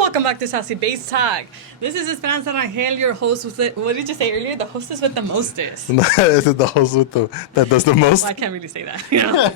welcome back to Sassy Bass Talk. This is Esperanza Rangel, your host with the, what did you say earlier? The hostess with the mostest. This is the host with that does the most. Well, I can't really say that, you know.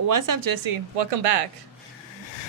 What's up, Jesse? Welcome back.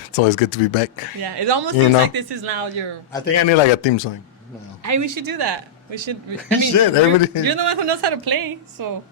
It's always good to be back. Yeah, it almost seems like this is now your... I think I need like a theme song. No. Hey, we should do that. We should... I mean, Shit, everybody... you're the one who knows how to play, so...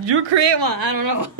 You create one. I don't know.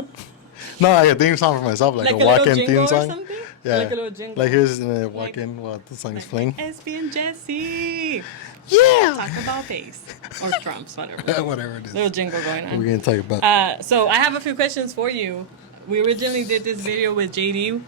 No, like a theme song for myself, like a walk-in theme song. Something? Yeah, like a little jingle. Like here's a walk-in while the song is playing. SB and Jesse. Yeah. Talk about bass or drums, whatever. Whatever it is. Little jingle going on. We're gonna talk about. So I have a few questions for you. We originally did this video with JD,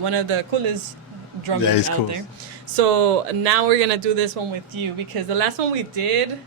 one of the coolest drummers out there. So now we're gonna do this one with you because the last one we did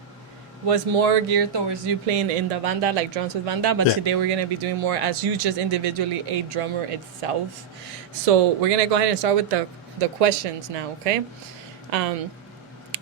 was more geared towards you playing in the banda, like drums with banda, but today we're going to be doing more as you just individually a drummer itself. So we're going to go ahead and start with the questions now, okay?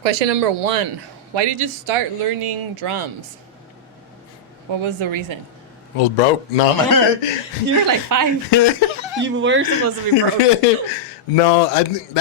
Question number 1, why did you start learning drums? What was the reason? I was broke. No. You were like 5. You were supposed to be broke. No, I think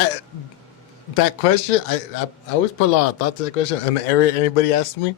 that question, I always put a lot of thought to that question in the area anybody asked me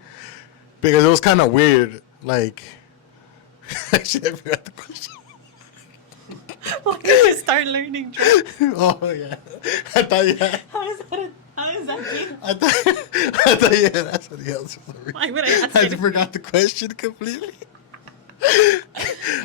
because it was kind of weird. Like, actually, I forgot the question. Why did you start learning drums? Oh, yeah. I thought, yeah. How is that mean? I thought, yeah, that's what the answer was. Why would I ask I you? forgot the question completely.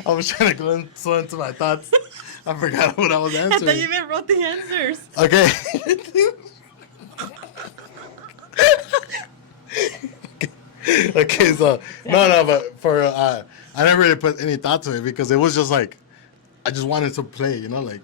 I was trying to go into my thoughts. I forgot what I was answering. I thought you even wrote the answers. Okay. Okay, so no, but for I never really put any thought to it because it was just like I just wanted to play, you know, like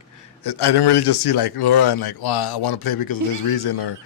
I didn't really just see like Laura and like, oh, I want to play because of this reason or.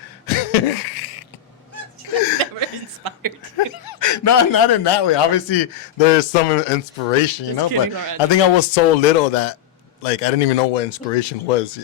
Never inspired you. No, not in that way. Obviously, there's some inspiration, you know, kidding, but Laura. I think I was so little that like I didn't even know what inspiration was.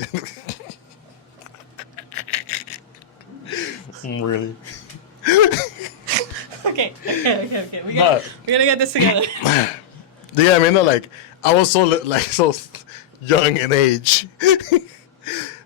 Really? Okay. We're gonna get this together. Yeah, I mean, no, like I was so young in age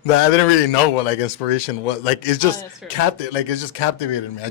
that I didn't really know what like inspiration was. Like it's just just captivated me.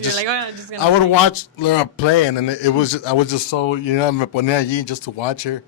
I would watch Laura play, and then it was just, I was just so, you know, me ponía allí just to watch her,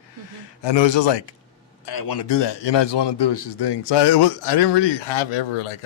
and it was just like I want to do that, you know, I just want to do what she's doing. So I didn't really have ever like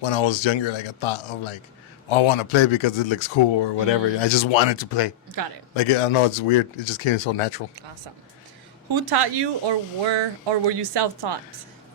when I was younger like a thought of like, oh, I want to play because it looks cool or whatever. I just wanted to play. Got it. Like I know it's weird. It just came so natural. Awesome. Who taught you, or were you self-taught?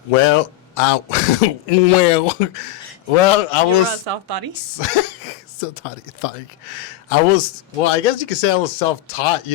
Well, I was. You were a self-taughty? Self-taught. I was. Well, I guess you could say I was self-taught.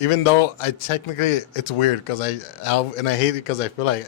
Even though I technically, it's weird because I hate it because I feel like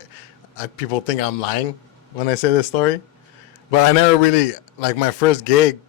people think I'm lying when I say this story. But I never really, like my first gig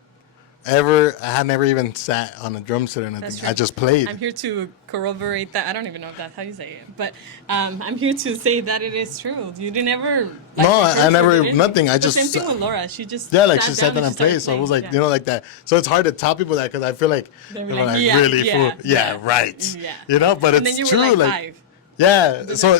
ever, I had never even sat on a drum set or anything. I just played. I'm here to corroborate that. I don't even know if that's how you say it. But I'm here to say that it is true. You didn't ever... Like, no, I never, nothing. I just... Same thing with Laura. She just... Yeah, like she sat down and played. So it was like, you know, like that. So it's hard to tell people that because I feel like... They're like really fool. Yeah, right. Yeah. You know, but it's true. And then you were like 5. Yeah. So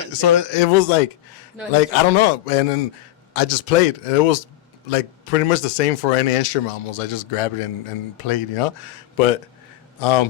it was like... Like, I don't know. And then I just played. And it was... like pretty much the same for any instrument almost. I just grabbed it and played, you know. But I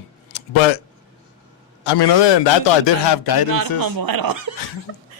mean, other than that, though, I did have guidances. Not humble at all.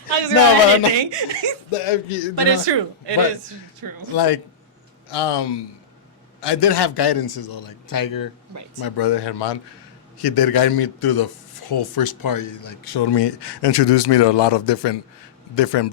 I just got anything. But it's true. It is true. Like, I did have guidances though. Like Tiger, my brother Herman, he did guide me through the whole first part. He, like introduced me to a lot of different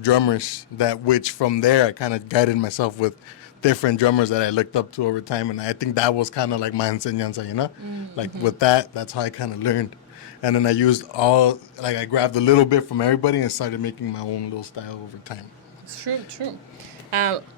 drummers which from there I kind of guided myself with different drummers that I looked up to over time, and I think that was kind of like my enseñanza, you know, like with that's how I kind of learned, and then I used I grabbed a little bit from everybody and started making my own little style over time. It's true.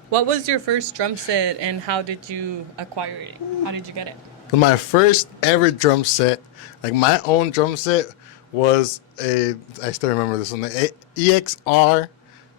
What was your first drum set and how did you acquire it? How did you get it? My first ever drum set, like my own drum set, was I still remember this one, the EXR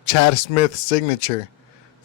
Chad Smith signature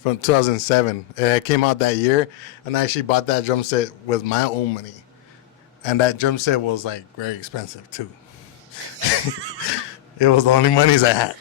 from 2007. It came out that year, and I actually bought that drum set with my own money. And that drum set was like very expensive too. It was the only monies I had.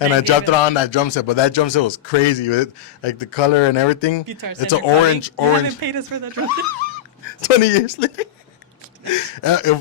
And I dropped it on that drum set, but that drum set was crazy with like the color and everything. Guitar it's an orange. You haven't paid us for that drum set. 20 years later.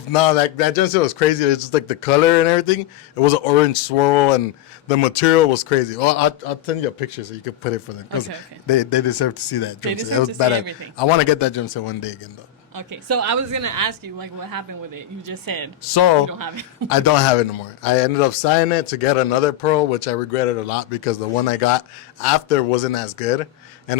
No, that drum set was crazy. It's just like the color and everything. It was an orange swirl, and the material was crazy. Well, I'll send you a picture so you can put it for them. Okay. They deserve to see that drum set. They deserve to see everything. I want to get that drum set one day again, though. Okay, so I was gonna ask you like what happened with it. You just said so you don't have it. I don't have it anymore. I ended up signing it to get another Pearl, which I regretted a lot because the one I got after wasn't as good, and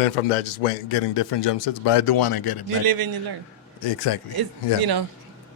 then from that I just went getting different drum sets. But I do want to get it back. You live and you learn. Exactly. Yeah. You know,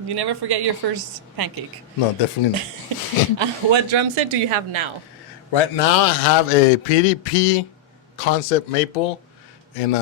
you never forget your first pancake. No, definitely not. What drum set do you have now? Right now I have a PDP Concept Maple. In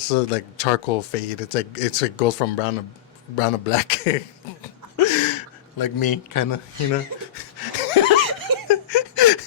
so like charcoal fade. It's like goes from brown to black, like me, kind of, you know.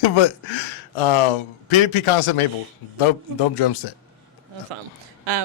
But PDP Concept Maple, dope drum set. Awesome.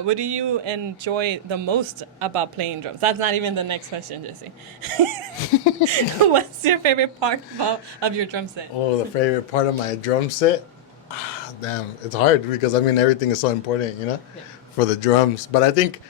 What do you enjoy the most about playing drums? That's not even the next question, Jesse. What's your favorite part of your drum set? Oh, the favorite part of my drum set. Damn, it's hard because I mean everything is so important, you know, for the drums. But I think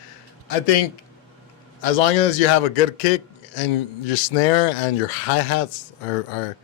as long as you have a good kick and your snare and your hi-hats are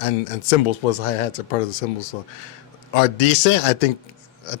and cymbals plus hi-hats are part of the cymbals, so are decent, I think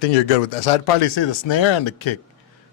you're good with that. So I'd probably say the snare and the kick.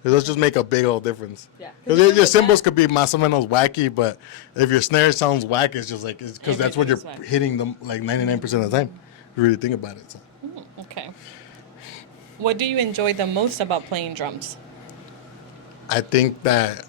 Those just make a big old difference. Yeah. Because your cymbals could be más o menos wacky, but if your snare sounds whack, it's just like because that's what you're hitting them like 99% of the time. If you really think about it. So. Okay. What do you enjoy the most about playing drums? I think that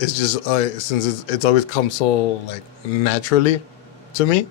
it's just since it's always come so like naturally to me.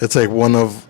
It's like one of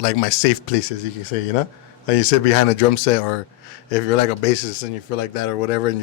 like my safe places, you can say, you know? Like you sit behind a drum set, or if you're like a bassist and you feel like that or whatever, and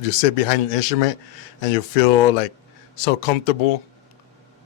you sit behind your instrument and you feel like so comfortable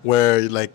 where like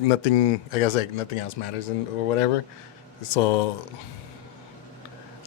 nothing, I guess like nothing else matters or whatever. So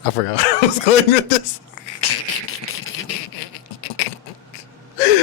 I forgot where I was going with this.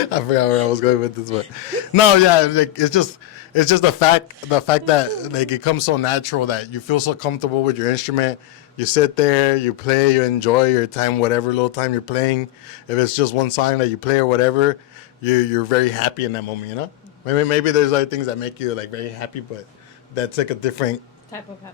I forgot where I was going with this, but no, yeah, like it's just the fact that like it comes so natural that you feel so comfortable with your instrument. You sit there, you play, you enjoy your time, whatever little time you're playing. If it's just one song that you play or whatever, you're very happy in that moment, you know? Maybe there's other things that make you like very happy, but that's like a different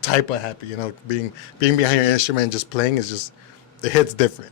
type of happy, you know? Being behind your instrument and just playing is just, it hits different.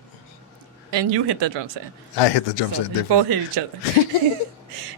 And you hit the drum set. I hit the drum set different. Both hit each other.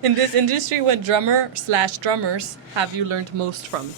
In this industry, what drummer/drummers have you learned most from?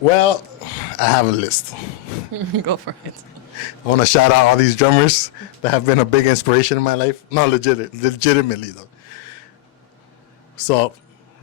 Well, I have a list. Go for it. I want to shout out all these drummers that have been a big inspiration in my life. No, legitimately though. So,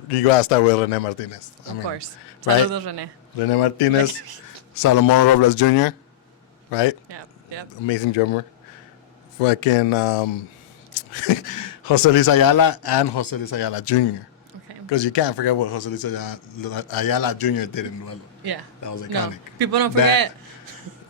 you gotta start with Rene Martinez. Of course. Right? Saludos, Rene. Rene Martinez, Salomon Robles Jr., right? Yeah. Amazing drummer. Fucking Jose Luis Ayala and Jose Luis Ayala Jr. Okay. Because you can't forget what Jose Luis Ayala Jr. did in Duelo. Yeah. That was iconic. No, people don't forget.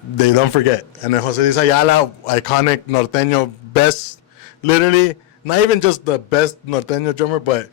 They don't forget. And then Jose Luis Ayala, iconic norteño, best, literally, not even just the best norteño drummer, but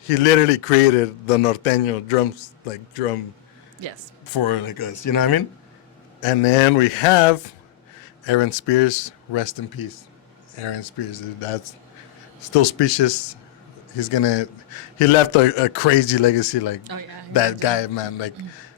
he literally created the norteño drums, like drum. Yes. For like us, you know what I mean? And then we have Aaron Spears, rest in peace. Aaron Spears, dude, that's still speechless. He left a crazy legacy, like that guy, man. Like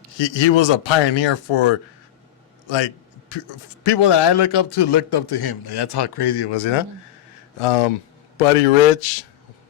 he was a pioneer for like people that I looked up to him. Like, that's how crazy it was, you know? Buddy Rich,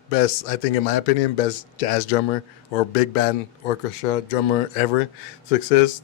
best, I think in my opinion, best jazz drummer or big band orchestra drummer ever to exist.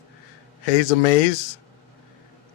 Hazel Mays,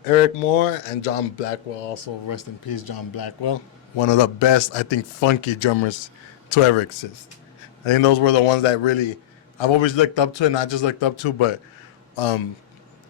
Eric Moore, and John Blackwell, also rest in peace, John Blackwell. One of the best, I think, funky drummers to ever exist. I think those were the ones that really, I've always looked up to, and not just looked up to, but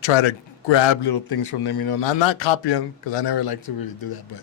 try to grab little things from them, you know, not copy them, because I never like to really do that, but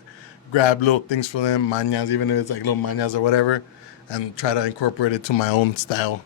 grab little things from them, mañas, even if it's like little mañas or whatever, and try to incorporate it to my own style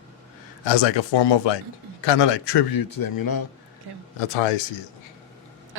as like a form of like, kind of like tribute to them, you know? Okay. That's how I see it.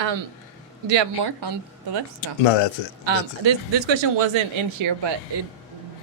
Do you have more on the list? No. No, that's it. That's it. This question wasn't in here, but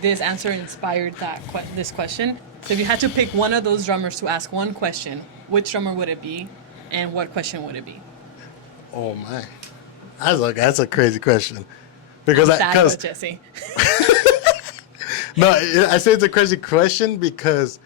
this answer inspired this question. So if you had to pick one of those drummers to ask one question, which drummer would it be, and what question would it be? Oh my, that's a crazy question. Because Jesse. No, I say it's a crazy question because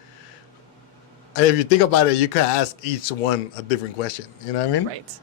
if you think about it, you could ask each one a different question. You know what I mean? Right.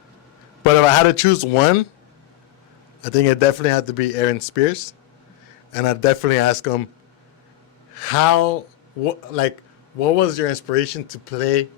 But if I had to choose one, I think it definitely had to be Aaron Spears, and I'd definitely ask him what was your inspiration to play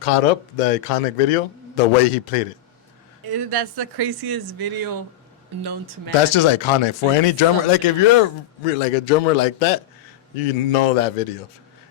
"Caught Up," the iconic video, the way he played it. That's the craziest video known to man. That's just iconic for any drummer. Like if you're like a drummer like that, you know that video,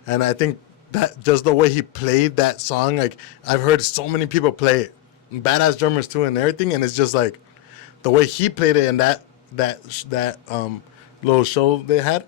and I think that just the way he played that song, like I've heard so many people play it, badass drummers too, and everything, and it's just like the way he played it in that little show they had.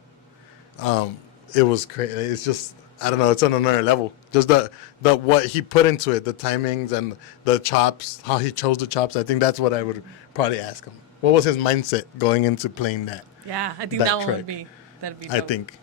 It was crazy. It's just I don't know. It's on another level. Just the what he put into it, the timings and the chops, how he chose the chops. I think that's what I would probably ask him. What was his mindset going into playing that? Yeah, I think that one would be dope. I think.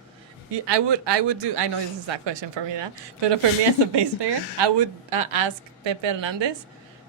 I would do. I know this is that question for me, but for me as a bass player, I would ask Pepe Hernandez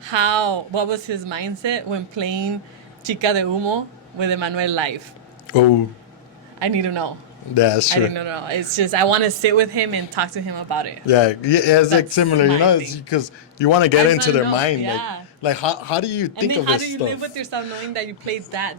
what was his mindset when playing Chica de Humo with Emmanuel live. Oh, I need to know. That's true. I didn't know. It's just I want to sit with him and talk to him about it. Yeah, it's like similar, you know, because you want to get into their mind. Yeah. Like how do you think of this stuff? How do you live with yourself knowing that you played that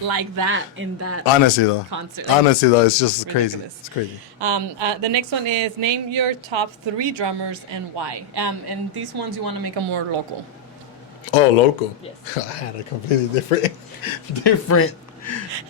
like that in that honestly though concert? Honestly though, it's just ridiculous. Crazy. It's crazy. The next one is name your top 3 drummers and why. And these ones you want to make them more local. Oh, local. Yes. I had a completely different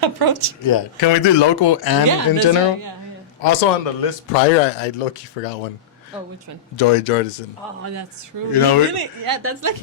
approach. Yeah. Can we do local and in general? Yeah. Also on the list prior, I low-key forgot one. Oh, which one? Joey Jordison. Oh, that's true. You know, really? Yeah, that's like.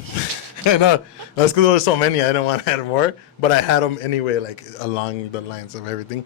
I know. That's because there were so many. I didn't want to add more, but I had them anyway, like along the lines of everything,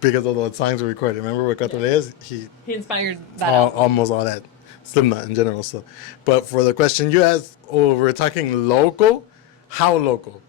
because of the songs we recorded. Remember with Catorleas? He inspired that. Almost all that. Slipknot in general. So, but for the question you asked, we're talking local. How local?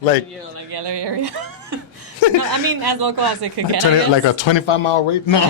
Like like LA area. No, I mean as local as it could get. Like a 25-mile rate. No.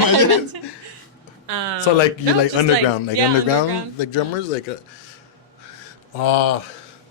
So like you like underground, underground, like drummers, like a.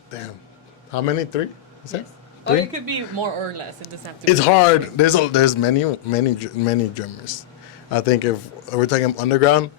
Damn. How many? 3? Yes. Or it could be more or less. It doesn't have to. It's hard. There's many drummers. I think if we're talking underground,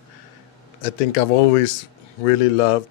I think I've always really loved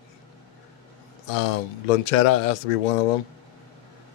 Lonchera. Has to be one of them.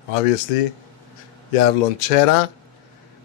Obviously, you have Lonchera.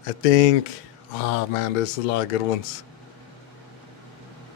I think. Oh man, there's a lot of good ones.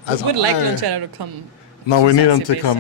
I would like Lonchera to come. No, we need them to come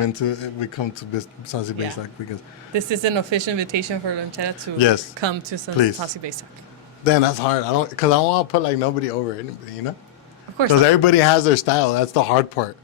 we come to Saucy Baysac because this is an official invitation for Lonchera to come to Saucy Baysac. Then that's hard. I don't want to put like nobody over anybody, you know. Of course. Because everybody has their style. That's the hard part.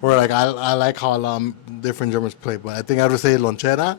Where like I like how different drummers play, but I think I would say Lonchera.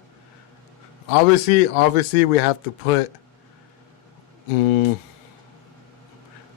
Obviously, we have to put. We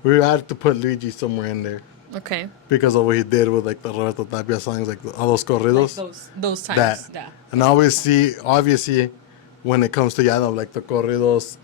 have to put Luigi somewhere in there. Okay. Because of what he did with like the Roberto Tapia songs, like all those corridos. Like those times. Yeah. And obviously, when it comes to like the corridos,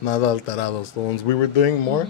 nada alterados, the ones we were doing more,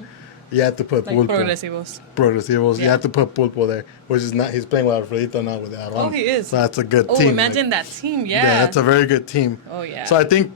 you had to put like Pulpo. Progresivos. Yeah. You had to put Pulpo there, which is not. He's playing with Alfredito now with Aaron. Oh, he is. So that's a good team. Oh, imagine that team. Yeah. Yeah, that's a very good team. Oh yeah. So I think.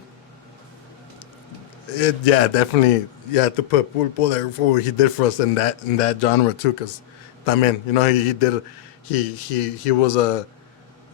Definitely. You had to put Pulpo there for what he did for us in that genre too, because, también, you know, he did, he was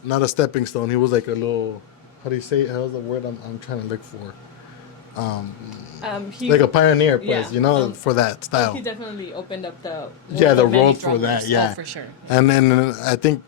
not a stepping stone. He was like a little, how do you say? How's the word I'm trying to look for? Like a pioneer, you know, for that style. He definitely opened up the road for that. Yeah, for sure. And then I think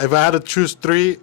if I had to choose 3,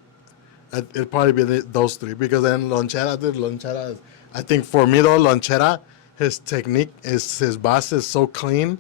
it'd probably be those 3, because then Lonchera. I think for me though, Lonchera, his technique his bass is so clean,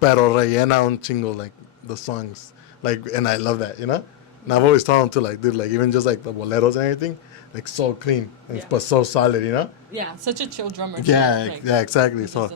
pero rellena un chingo like the songs, like, and I love that, you know. And I've always told him to like, dude, like even just like the boleros and everything, like so clean but so solid, you know. Yeah, such a chill drummer. Yeah, exactly. So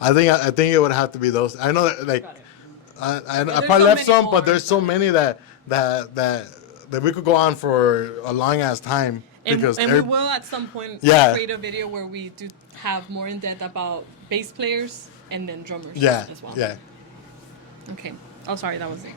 I think it would have to be those. I know that like I probably left some, but there's so many that that we could go on for a long ass time. And we will at some point create a video where we do have more in depth about bass players and then drummers as well. Yeah. Okay. Oh, sorry, that was it.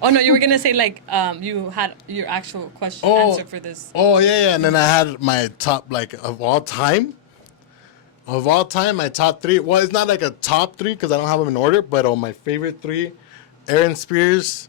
Oh no, you were gonna say like you had your actual question answer for this. Oh yeah, and then I had my top like of all time. Of all time, my top 3. Well, it's not like a top 3 because I don't have them in order, but on my favorite 3, Aaron Spears,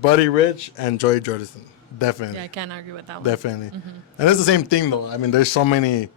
Buddy Rich, and Joey Jordison. Definitely. Yeah, I can't argue with that one. Definitely. Mm-hmm. And it's the same thing though. I mean, there's so many.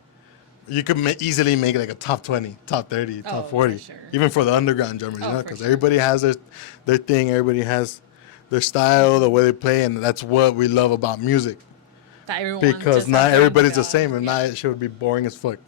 You could easily make like a top 20, top 30, top 40, for sure. Even for the underground drummers, you know, because everybody has their thing. Everybody has their style, the way they play, and that's what we love about music. Because not everybody's the same, and not it should be boring as fuck.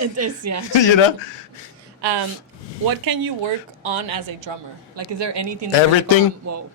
It is, yeah. You know. What can you work on as a drummer? Like, is there anything? Everything. Whoa.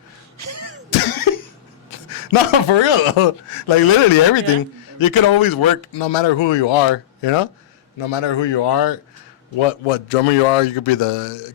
No, for real. Like literally everything. Yeah. You can always work no matter who you are, you know? No matter who you are, what drummer you are, you could be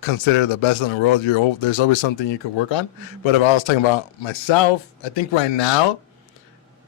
considered the best in the world. There's always something you could work on. Mm-hmm. But if I was talking about myself, I think right now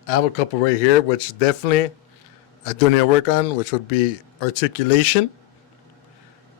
I have a couple right here, which definitely I do need to work on, which would be articulation,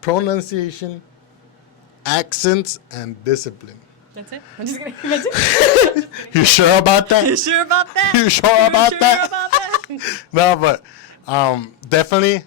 pronunciation, accents, and discipline. That's it? I'm just kidding. You sure about that? You sure about that? You sure about that? No, but definitely.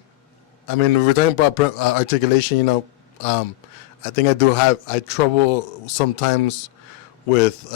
I mean, we're talking about articulation. You know, I think I trouble sometimes with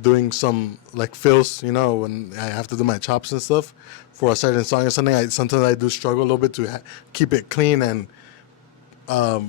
doing some like fills. You know, when I have to do my chops and stuff for a certain song or something. Sometimes I do struggle a little bit to keep it clean and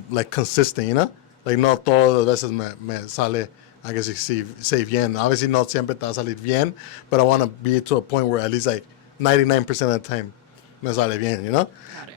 like consistent. You know. Like, no todas las veces me sale, I guess you say bien. Obviously, no siempre te va a salir bien, but I want to be to a point where at least like 99% of the time me sale bien, you know?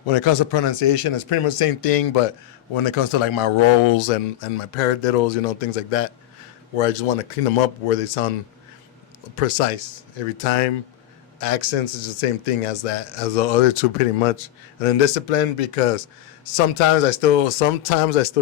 When it comes to pronunciation, it's pretty much the same thing, but when it comes to like my rolls and my paradiddles, you know, things like that, where I just want to clean them up where they sound precise every time. Accents is the same thing as the other two pretty much. And then discipline, because sometimes I still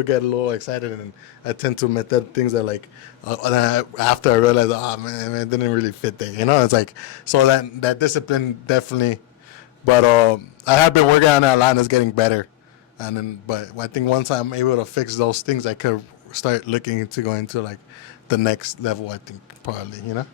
get a little excited and I tend to method things that like after I realize, oh man, it didn't really fit there, you know. It's like, so that discipline definitely, but I have been working on that a lot and it's getting better, but I think once I'm able to fix those things, I could start looking to go into like the next level. I think probably, you know.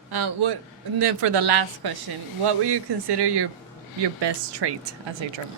And then for the last question, what would you consider your best trait as a drummer?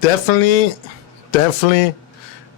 Definitely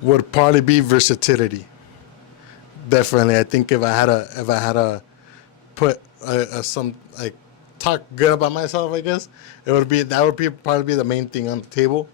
would probably be versatility. Definitely, I think if I had to put some like talk good about myself, I guess that would probably be the main thing on the table,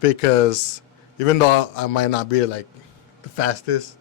because even though I might not be like the fastest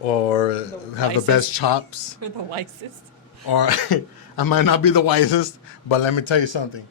or have the best chops or the wisest, or I might not be the wisest, but let me tell you something,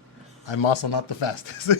I'm also not the fastest.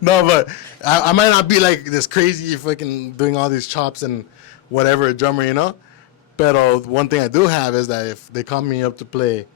No, but I might not be like this crazy fucking doing all these chops and whatever drummer, you know. But one thing I do have is that if they call me up to play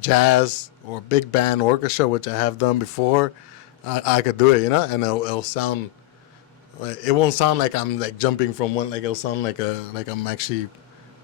jazz or big band orchestra, which I have done before, I could do it, you know. And it'll sound, it won't sound like I'm like jumping from one. Like it'll sound like I'm actually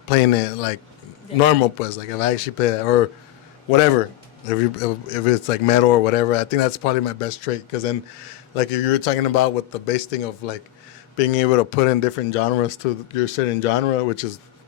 playing it like normal, pues. Like if I actually play that or whatever. If it's like metal or whatever, I think that's probably my best trait. Because then, like if you were talking about with the bass thing of like being able to put in different genres to your certain genre,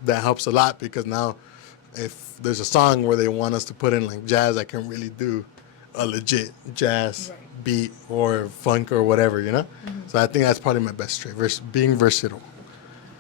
that helps a lot, because now if there's a song where they want us to put in like jazz, I can really do a legit jazz beat or funk or whatever, you know? Mm-hmm. So I think that's probably my best trait, being versatile.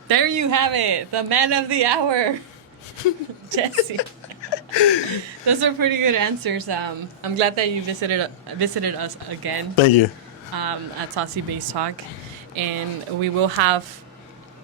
There you have it, the man of the hour, Jesse. Those are pretty good answers. I'm glad that you visited us again. Thank you. At Saucy Bass Talk, and we will have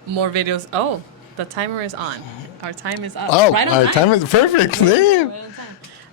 more videos. Oh, the timer is on. Our time is up. Oh, right on our time is perfect. Right on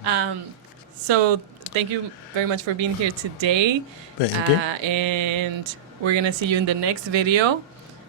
time. So thank you very much for being here today. Thank you. And we're gonna see you in the next video.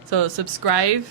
So subscribe.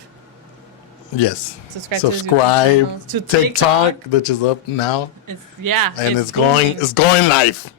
Yes. Subscribe to TikTok, which is up now. It's going live.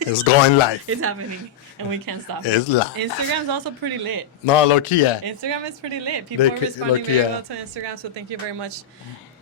It's going live. It's happening, and we can't stop. It's live. Instagram's also pretty lit. No, low key, yeah. Instagram is pretty lit. People are responding very well to Instagram, so thank you very much.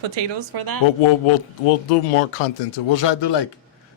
potatoes for that. We'll do more content too. We'll try to do like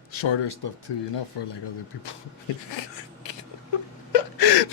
shorter stuff too, you know, for like other people.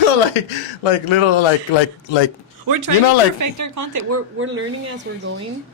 No, like little like we're trying to perfect our content. We're learning as we're going,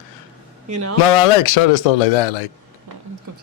you know. No, I like shorter stuff like that, like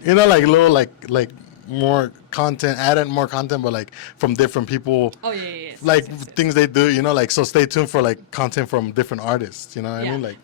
you know, like little like more content, add more content, but like from different people. Oh yeah. Like things they do, you know, like so. Stay tuned for like content from different artists. You know what I mean? Like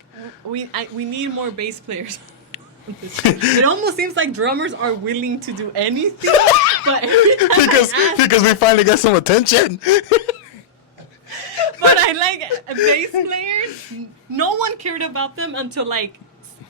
we need more bass players. It almost seems like drummers are willing to do anything, but because we finally get some attention. But I like bass players. No one cared about them until like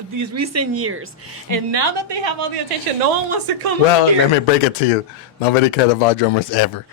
these recent years, and now that they have all the attention, no one wants to come. Well, here. let me break it to you. Nobody cared about drummers ever.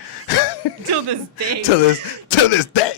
Till this day. Till this day.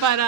But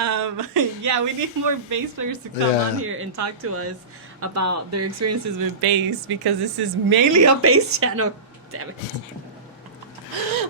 yeah, we need more bass players to come on here and talk to us about their experiences with bass, because this is mainly a bass channel. Damn it.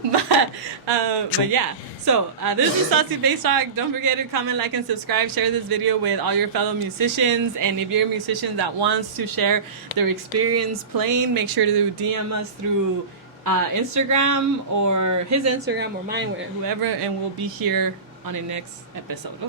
But yeah, so this is Saucy Bass Talk. Don't forget to comment, like, and subscribe. Share this video with all your fellow musicians, and if you're a musician that wants to share their experience playing, make sure to DM us through Instagram, or his Instagram, or mine, whoever, and we'll be here on the next episode.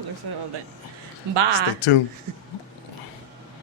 Bye. Stay tuned.